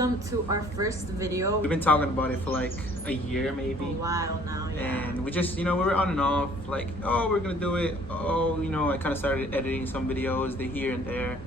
welcome to our first video. We've been talking about it for like a year maybe. A while now, yeah. And we just, we were on and off, like, oh, we're gonna do it. Oh, I kind of started editing some videos, here and there.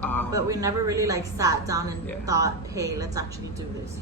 But we never really like sat down and thought, hey, let's actually do this,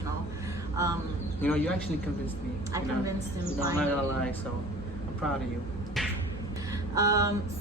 You actually convinced me. I convinced him. I'm not gonna lie, so I'm proud of you.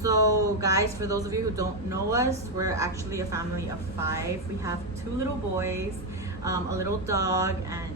So guys, for those of you who don't know us, we're actually a family of 5. We have 2 little boys, a little dog, and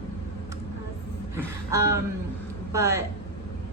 us. But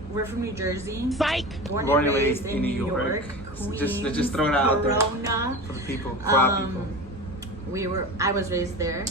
we're from New Jersey. Psych! Born and raised in New York. Queens, Let's just throw it out there for the people, for our people. I was raised there,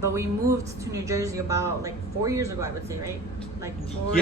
but we moved to New Jersey about like 4 years ago, I would say, right? Like 4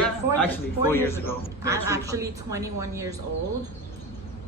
years ago. I'm actually 21 years old.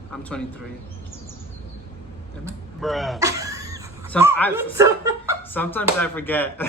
I'm 23. Am I? Bruh. Sometimes I forget.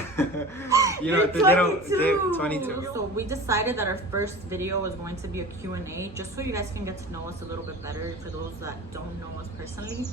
You're 22. 22. So we decided that our first video was going to be a Q&A, just so you guys can get to know us a little bit better, for those that don't know us personally.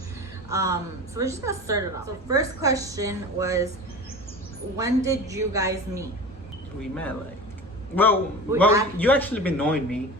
So we're just gonna start it off. So first question was, when did you guys meet? We met you actually been knowing me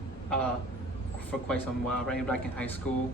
for quite some while, right? Back in high school.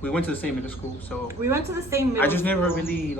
We went to the same middle school, so we went to the same middle I just school. never really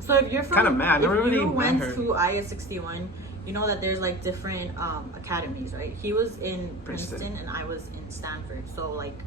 So if you're from kind of mad, I never really went met her. to IS-61, you know that there's like different academies, right? He was in Princeton and I was in Stanford. So like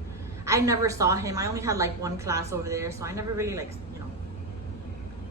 I never saw him. I only had like one class over there, so I never really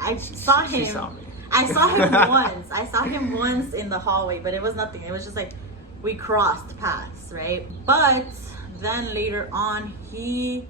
I saw him. She saw me. I saw him once. I saw him once in the hallway, but it was nothing. It was just like we crossed paths, right? But then later on, he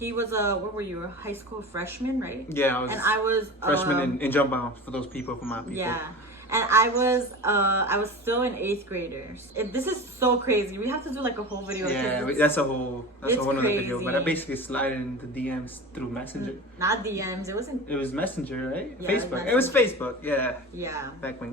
was what were you, a high school freshman, right? Yeah, I was freshman in jump bound, for those people, for my people. Yeah. And I was still an 8th grader. This is so crazy. We have to do like a whole video. Yeah, that's a whole other video. But I basically slid in the DMs through Messenger. Not DMs. It was Messenger, right? Yeah, Facebook. It was Facebook. Yeah. Yeah. Back when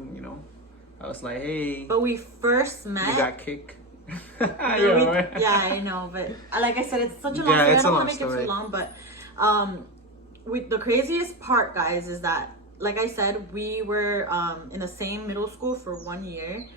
I was like, hey. But we first met. You got kicked. Yeah, I know. But like I said, it's such a long story. I don't want to make it too long. But the craziest part, guys, is that, like I said, we were in the same middle school for 1 year.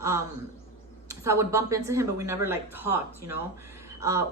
So I would bump into him, but we never like talked,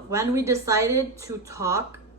when we decided to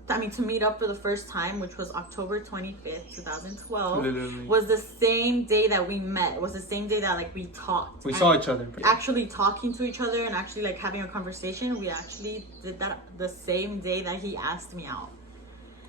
to meet up for the first time, which was October 25th, 2012, literally, was the same day that we met. It was the same day that like we talked. We saw each other. Actually talking to each other and actually like having a conversation. We actually did that the same day that he asked me out.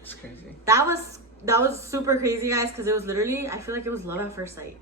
It's crazy. That was super crazy, guys, because it was literally, I feel like it was love at first sight.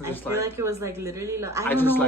I feel like it was like literally love. I don't know,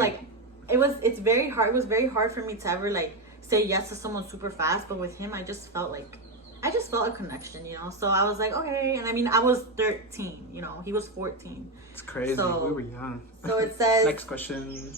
it's very hard. It was very hard for me to ever like say yes to someone super fast, but with him, I just felt a connection, So I was like, okay. And I mean, I was 13, he was 14. It's crazy. So, we were young. So it says. Next question.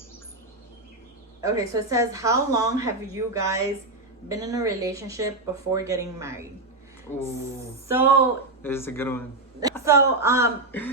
Okay, so it says, how long have you guys been in a relationship before getting married? Ooh. So this is a good one. So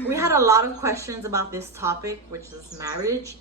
we had a lot of questions about this topic, which is marriage.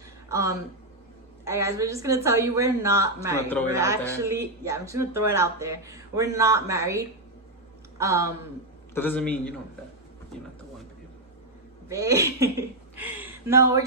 Hey guys, we're just gonna tell you we're not married. I'm just gonna throw it out there. We're not married. That doesn't mean that you're not the one, babe. No,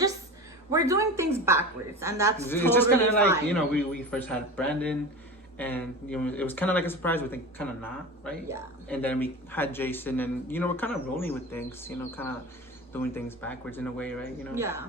we're doing things backwards, and that's totally it's just kind of fine. like we first had Brandon. And it was kind of like a surprise, but then kind of not, right? Yeah. And then we had Jason, and we're kind of rolling with things, kind of doing things backwards in a way, right? Yeah.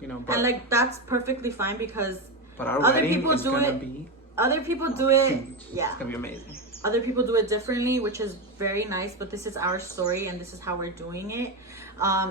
But, and like that's perfectly fine, because our other wedding people is do gonna it. Be other people do it. Huge. Yeah. It's gonna be amazing. Other people do it differently, which is very nice. But this is our story, and this is how we're doing it.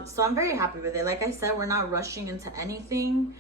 So I'm very happy with it. Like I said, we're not rushing into anything.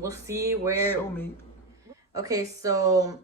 We'll see where. Show me. Okay, so.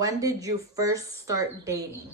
When did you first start dating?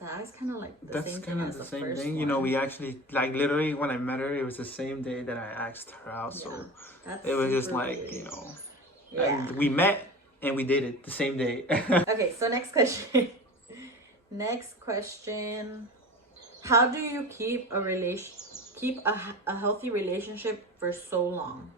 That's kind of like the same thing as the same thing. We actually, like, literally when I met her, it was the same day that I asked her out. So it was just like, and we met and we dated the same day. Okay, so next question. Next question. How do you keep a healthy relationship for so long?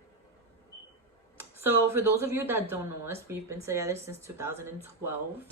So for those of you that don't know us, we've been together since 2012.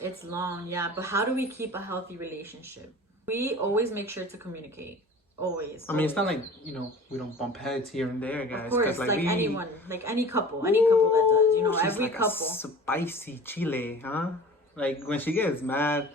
It's long, yeah. But how do we keep a healthy relationship? We always make sure to communicate. Always. I mean, it's not like, we don't bump heads here and there, guys. Of course, like anyone, like any couple that does, she's every like couple. A spicy chile, huh? Like when she gets mad,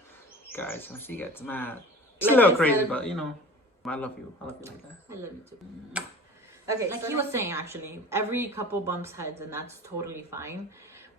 guys, when she gets mad, she's a little crazy, but I love you. I love you like that. I love you too. Okay, like he was saying, actually, every couple bumps heads, and that's totally fine.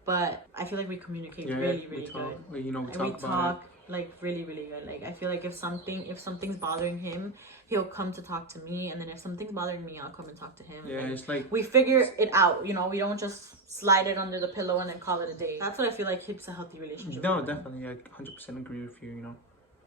But I feel like we communicate really, really good. We talk we about talk like really, really good. Like I feel like if something's bothering him, he'll come to talk to me, and then if something's bothering me, I'll come and talk to him. Yeah, it's like we figure it out. We don't just slide it under the pillow and then call it a day. That's what I feel like keeps a healthy relationship. No, definitely, I 100% agree with you.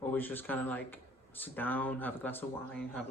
Always just kind of like sit down, have a glass of wine, have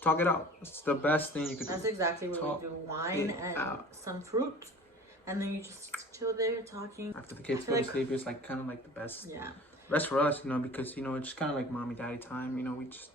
talk it out. It's the best thing you could do. That's exactly what we do. Wine and some fruit. And then you just chill there talking. After the kids go to sleep, it's like kind of like the best. Yeah. Best for us, because it's just kind of like mommy daddy time. We just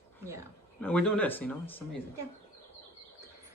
we're doing this. It's amazing. Yeah.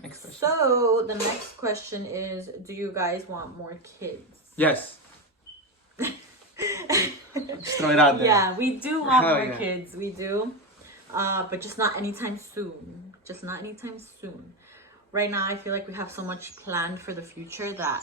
Next question. So the next question is: do you guys want more kids? Yes. Just throw it out there. Yeah, we do want more kids. We do, but just not anytime soon. Just not anytime soon. Right now, I feel like we have so much planned for the future that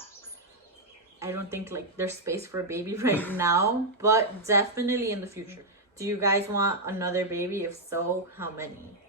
I don't think like there's space for a baby right now, but definitely in the future. Do you guys want another baby? If so, how many?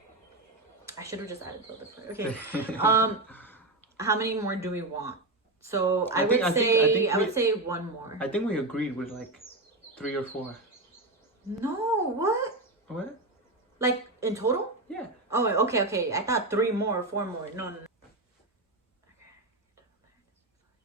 I should have just added the other part. Okay. How many more do we want? So I would say one more. I think we agreed with like 3 or 4. No, what? What? Like in total? Yeah. Oh, okay. I thought 3 more or 4 more. No.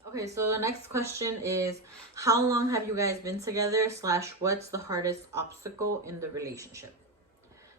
Okay, so the next question is, how long have you guys been together / what's the hardest obstacle in the relationship?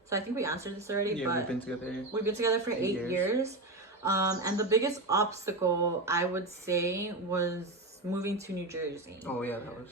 So I think we answered this already, but we've been together for 8 years. And the biggest obstacle I would say was moving to New Jersey. Oh yeah, that was...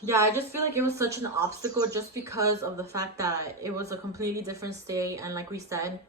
Yeah, I just feel like it was such an obstacle just because of the fact that it was a completely different state. And like we said,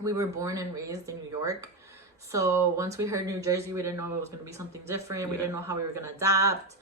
we were born and raised in New York. So once we heard New Jersey, we didn't know it was going to be something different. Yeah. We didn't know how we were going to adapt.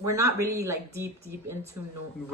We're not really like deep into New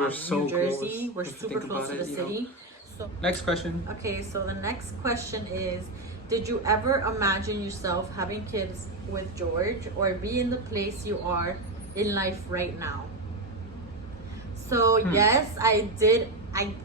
Jersey. We're super close to the city. So next question. Okay, so the next question is, did you ever imagine yourself having kids with George or be in the place you are in life right now? So yes, I did.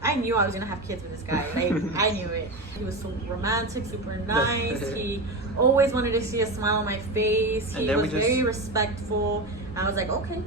I knew I was gonna have kids with this guy. Like I knew it. He was so romantic, super nice. He always wanted to see a smile on my face. He was very respectful. I was like, okay,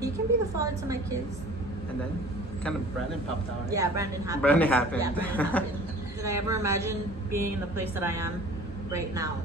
he can be the father to my kids. And then kind of Brandon popped out. Right? Yeah, Brandon happened. Yeah, Brandon happened. Did I ever imagine being in the place that I am right now,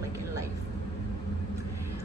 like in life?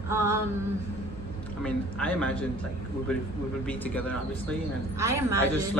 I mean, I imagined like we would be together, obviously, and I just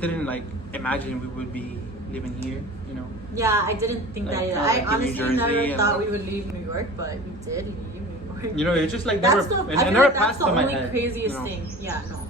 didn't like imagine we would be living here, Yeah, I didn't think that either. I honestly never thought we would leave New York, but we did leave New York. It's just like that's the only craziest thing. Yeah, no.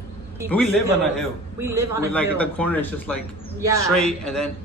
We live on a hill. We live on a hill. Like the corner is just like straight, and then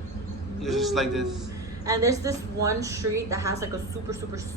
it's just like this. And there's this one street that has like a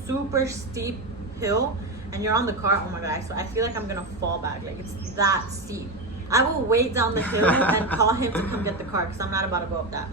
super steep hill. And you're on the car, oh my god, so I feel like I'm gonna fall back. Like it's that steep. I will wait down the hill and call him to come get the car because I'm not about to go up that.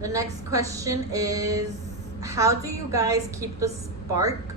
The next question is, how do you guys keep the spark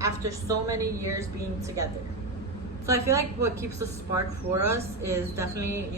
after so many years being together? So I feel like what keeps the spark for us is definitely,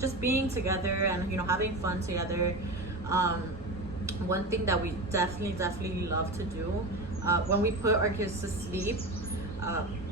just being together and, having fun together. One thing that we definitely love to do when we put our kids to sleep,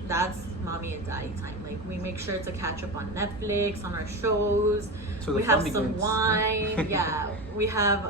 that's mommy and daddy time. Like we make sure to catch up on Netflix, on our shows. So we have some wine. Yeah, we have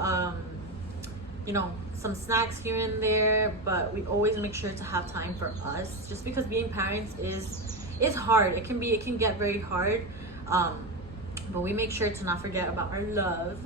some snacks here and there, but we always make sure to have time for us, just because being parents is hard. It can get very hard, but we make sure to not forget about our love,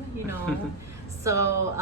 So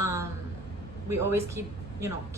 we always keep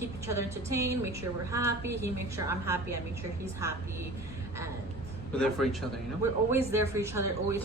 each other entertained, make sure we're happy. He makes sure I'm happy, I make sure he's happy, and we're there for each other, We're always there for each other, always.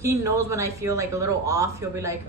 He knows when I feel like a little off. He'll be like,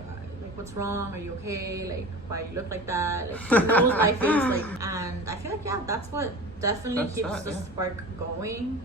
what's wrong? Are you okay? Like, why you look like that? Like, he knows my face, and I feel like, that's what definitely keeps the spark going,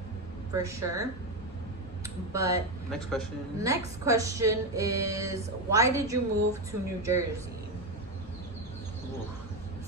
for sure. But next question. Next question is, why did you move to New Jersey? Ooh.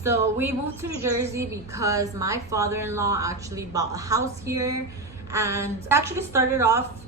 So we moved to New Jersey because my father-in-law actually bought a house here, and actually started off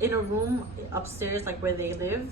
in a room upstairs, like where they live.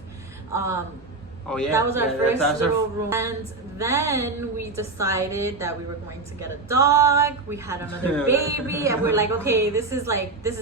Oh yeah, that was our first little room, and then we decided that we were going to get a dog. We had another baby, and we're like, okay, this is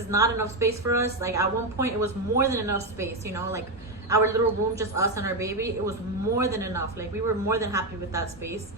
not enough space for us. Like at one point, it was more than enough space. You know, like our little room, just us and our baby. It was more than enough. Like we were more than happy with that space.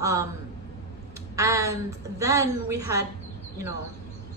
And then we had, you know,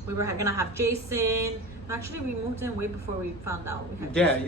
we were gonna have Jason. Actually, we moved in way before we found out. We had Okay,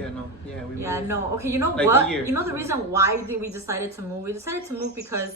you know like what? You know the reason why we decided to move? We decided to move because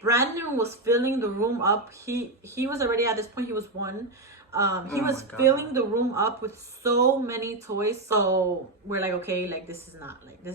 Brandon was filling the room up. He was already at this point. He was one. He was filling the room up with so many toys. So we're like, okay, like this is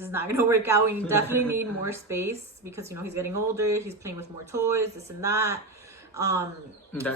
not gonna work out. We definitely need more space because, you know, he's getting older. He's playing with more toys. This and that.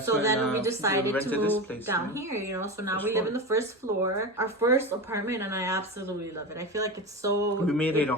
So then we decided to move down here, you know. So now we live in the first floor, our first apartment, and I absolutely love it. I feel like it's so. We made it our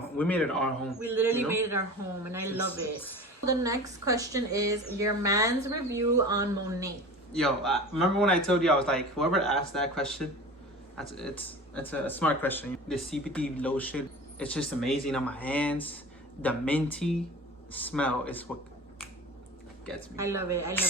home. We literally made it our home, and I love it. The next question is your man's review on Monet. Yo, remember when I told you I was like, whoever asked that question, it's a smart question. The CBD lotion, it's just amazing on my hands. The minty smell is what gets me. I love it. Yeah, it's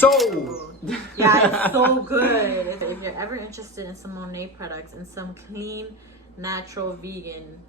so good. If you're ever interested in some Monet products and some clean, natural, vegan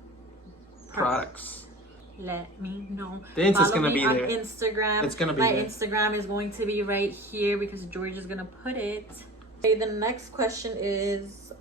products, let me know. The Insta's gonna be on there. Instagram. It's gonna be My there. Instagram is going to be right here because George is gonna put it. Okay, the next question is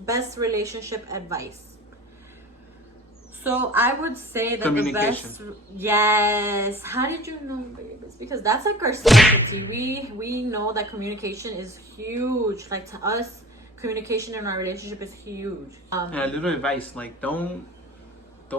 best relationship advice. So I would say that the best, yes. How did you know, babies? Because that's like our specialty. We know that communication is huge. Like to us, communication in our relationship is huge. And a little advice, like don't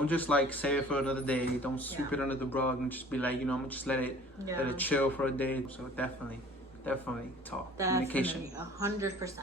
just like save it for another day. Don't sweep it under the rug and just be like, you know, I'm gonna just let it chill for a day. So definitely talk. Communication. 100%.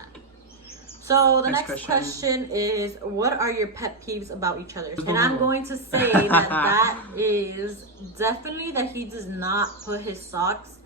So the next question is, what are your pet peeves about each other? And I'm going to say that is definitely that he does not put his socks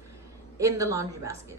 in the laundry basket.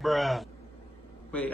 Bruh. Wait,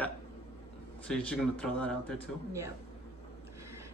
so you're just gonna throw that out there too? Yeah.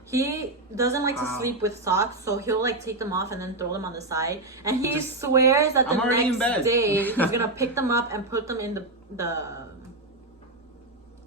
He doesn't like to sleep with socks, so he'll like take them off and then throw them on the side. And he swears that the next day he's gonna pick them up and put them in the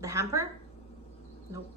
hamper. Nope.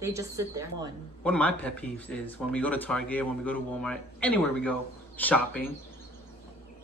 They just sit there. One of my pet peeves is when we go to Target, when we go to Walmart, anywhere we go shopping,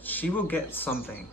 she will get something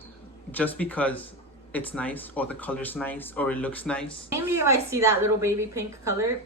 just because it's nice or the color's nice or it looks nice. Maybe if I see that little baby pink color,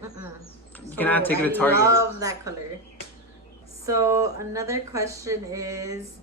you cannot take it to Target. I love that color. So another question is,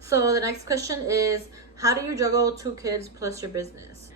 so the next question is, how do you juggle 2 kids plus your business?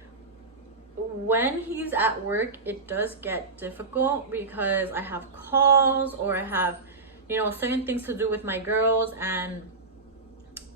When he's at work, it does get difficult because I have calls or I have, you know, certain things to do with my girls, and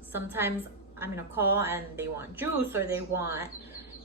sometimes I'm in a call and they want juice or they want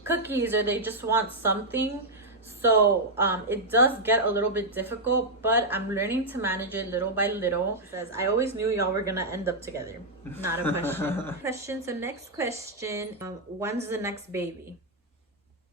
cookies or they just want something. So it does get a little bit difficult, but I'm learning to manage it little by little. It says, I always knew y'all were gonna end up together. Not a question. So next question, when's the next baby?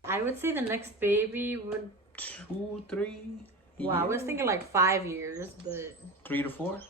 I would say the next baby would 2, 3. Wow, I was thinking like 5 years, but 3 to 4.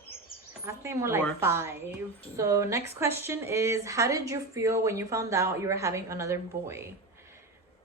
I think more like 5. So next question is, how did you feel when you found out you were having another boy?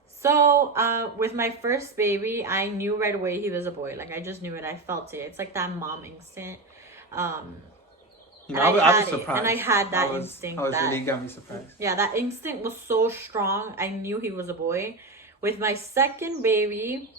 So with my first baby, I knew right away he was a boy. Like I just knew it. I felt it. It's like that mom instinct. You know, I was surprised. And I had that instinct. Really got me surprised. Yeah, that instinct was so strong. I knew he was a boy. With my second baby,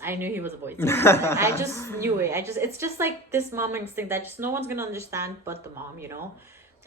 I knew he was a boy too. I just knew it. It's just like this mom instinct that just no one's gonna understand but the mom, you know.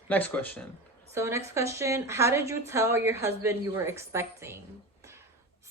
Next question. So next question, how did you tell your husband you were expecting?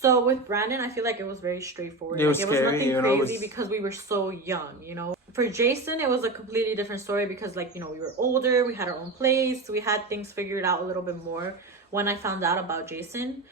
So with Brandon, I feel like it was very straightforward. It was like, it was scary, nothing crazy because we were so young, you know. For Jason, it was a completely different story because, like, you know, we were older, we had our own place, we had things figured out a little bit more. When I found out about Jason,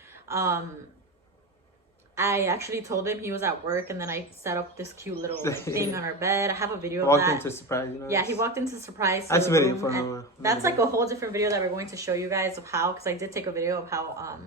I actually told him he was at work, and then I set up this cute little like, thing on our bed. I have a video of that. Walked into surprise, you know. Yeah, he walked into surprise. That's a video for him. That's like a whole different video that we're going to show you guys of how, because I did take a video of how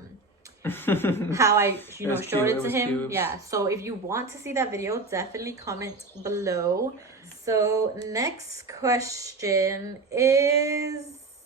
how I showed it to him. Cubes. Yeah, so if you want to see that video, definitely comment below. So next question is,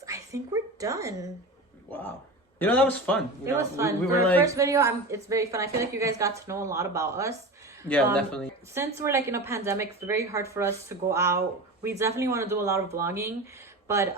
I think we're done. Wow. You know, that was fun. It was fun. We were like... first video, it's very fun. I feel like you guys got to know a lot about us. Yeah, definitely. Since we're like in a pandemic, it's very hard for us to go out. We definitely want to do a lot of vlogging. But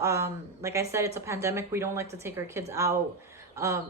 like I said, it's a pandemic. We don't like to take our kids out.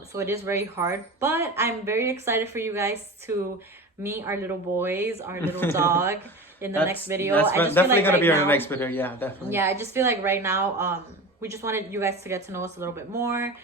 So it is very hard. But I'm very excited for you guys to meet our little boys, our little dog in the next video. That's definitely going to be our next video. Yeah, definitely. Yeah, I just feel like right now... we just wanted you guys to get to know us a little bit more.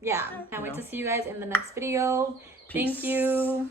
Yeah. Can't wait to see you guys in the next video. Peace. Thank you.